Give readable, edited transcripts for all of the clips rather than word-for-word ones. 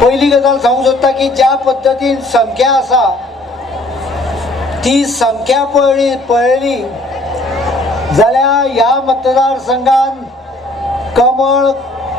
पहिली गजाल सांगू सोदता की ज्या पद्धतीन संख्या आसा ती संख्या पळयली जाल्यार ह्या मतदारसंघान कमळ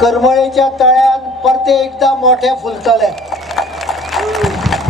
करमळेच्या तळ्यान परते एकदा मोठे फुलतले।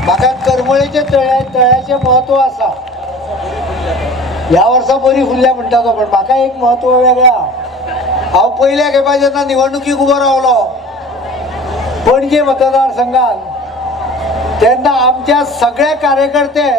म्हाका करमळेच्या तळ्याचे महत्व आसा। ह्या वर्सा बरी फुलल्या म्हणटा तो, पण म्हाका एक महत्व वेगळा। हांव पयल्या खेपा जेन्ना निवडणुकीक उबो रावलो पणजे मतदारसंघान तेन्ना आमच्या सगळे कार्यकर्ते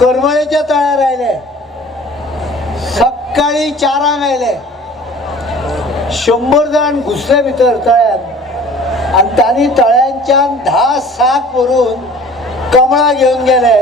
करमळेच्या तळ्यार आयले। सकाळी 4 आयले, 100 जण घुसले भितर तळ्यात आणि तांणी तळ्यांच्यान 10 साक व्हरून कमळां घेवन गेले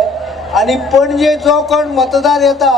आणि पणजे जो कोण मतदार येता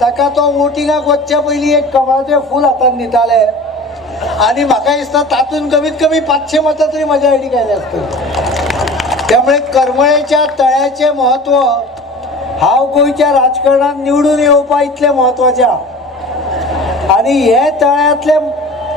ताका तो वोटिंगाक वचच्या पयलीं एक कमळाचें फूल हातान दिताले आणि म्हाका दिसता तातूंत कमीत कमी 500 मतां तरी म्हज्या आयडीक आयले आसतली। त्यामुळे करमळेच्या तळ्याचें महत्व हांव गोंयच्या राजकारणात निवडून येवपा इतलें महत्वाचें आणि हे तळ्यांतले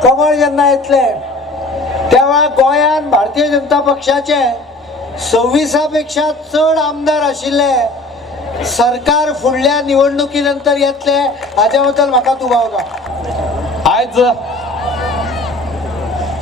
कमळ जेन्ना येतले तेव्हा गोंयान भारतीय जनता पक्षाचे 26 पेक्षा चड आमदार आशिल्ले सरकार फुडल्या निवडणुकी नंतर येतले हाच्या बद्दल म्हाका दुबाव। आज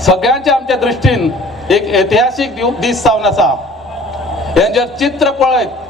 सगळ्यांच्या आमच्या दृष्टीन एक ऐतिहासिक दीस जावन आसा। हे जर चित्र पळयत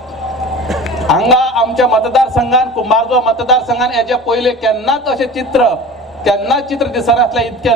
हांगा आमच्या मतदारसंघान कुंभारजुवा मतदारसंघान हेचे पयले केन्नाच अशें चित्र दिसनासले। इतके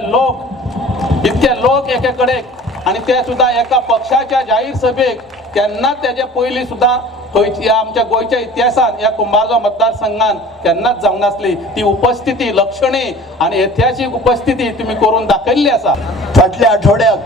लोक एके कडेक आणि ते सुद्धा एका पक्षाच्या जाहीर सभेक केन्नाच तेजे पयलीं सुद्धा आमच्या गोंयच्या इतिहासान या कुंभारजुवा मतदारसंघान केन्नाच जावंक नासली। ती उपस्थिती लक्षणीय आणि ऐतिहासिक उपस्थिती तुम्ही करून दाखयल्ली आसा। फाटल्या आठवड्याक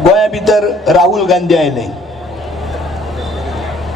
गोंया भितर राहुल गांधी आयले,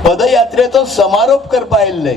पदयात्रेचो समारोप करपा आयिल्ले,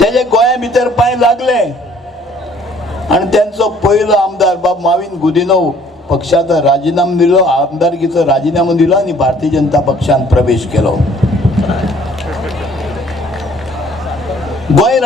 तेजे गोंया भितर पांय लागले आणि त्यांचो पयलो आमदार बाब माविन गुदिन्हो पक्षाचो राजीनामो दिलो, आमदारकीचो राजीनामो दिलो आणि भारतीय जनता पक्षान प्रवेश केलो। गोंय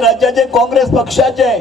राज्याचे काँग्रेस पक्षाचे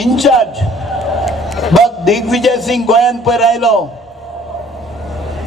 इन्चार्ज बाब दिग्विजय सिंग गोंयान पयर आयलो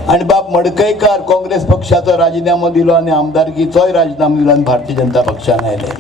आणि बाब मडकयकार काँग्रेस पक्षाचो राजीनामो दिलो आणि आमदारकीचोय राजीनामो दिलो आणि भारतीय जनता पक्षान आयले।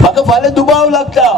म्हाका फाल्यां दुबाव लागता,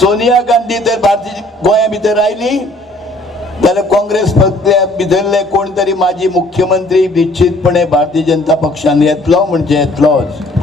सोनिया गांधी जर भारतीय गोंया भितर आयली जाल्यार काँग्रेस भितरले कोण तरी माजी मुख्यमंत्री निश्चितपणे भारतीय जनता पक्षान येतलो म्हणजे येतलोच।